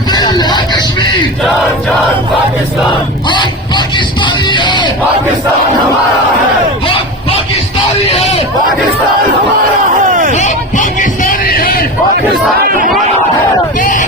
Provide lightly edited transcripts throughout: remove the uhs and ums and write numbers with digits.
दिल है कश्मीर, जान जान पाकिस्तान, हम पाकिस्तानी है, पाकिस्तान हमारा है, हम पाकिस्तानी है, पाकिस्तान हमारा है, हम पाकिस्तानी है, पाकिस्तान हमारा है।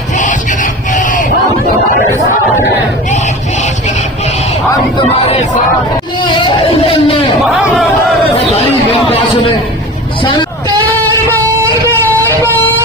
फौज के नंबर, हम तुम्हारे साथ हैं, फौज के नंबर, हम तुम्हारे साथ हैं।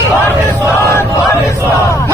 पाकिस्तान पाकिस्तान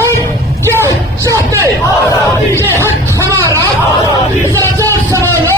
क्या चाहते आजादी, ये हक हमारा, आजादी, सजा संभालो,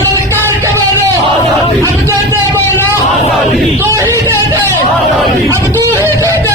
अधिकार के बोलो, आजादी, अब तो दे बोलो, आजादी, तू ही दे दे, आजादी। अब तू ही दे दे।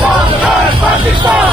जान जान पाकिस्तान,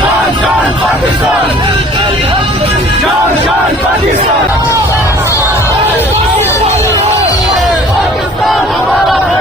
जान जान पाकिस्तान, जान जान पाकिस्तान। पाकिस्तान हमारा है, पाकिस्तान है, पाकिस्तान हमारा है,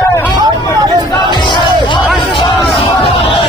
पाकिस्तान हमारा है।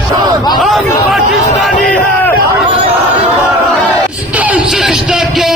हम पाकिस्तानी हैं। श्रेष्ठ क्या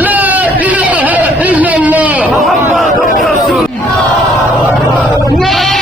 ला इलाहा इल्लल्लाह मोहम्मद रसूल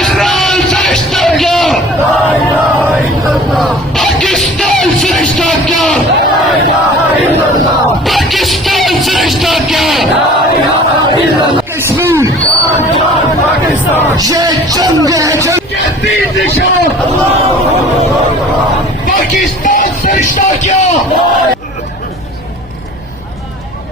इस्लाम श्रेष्ठ क्या पाकिस्तान श्रेष्ठ क्या पाकिस्तान श्रेष्ठ क्या कश्मीर पाकिस्तान ये जंग है, जंग के तीन दिशाओं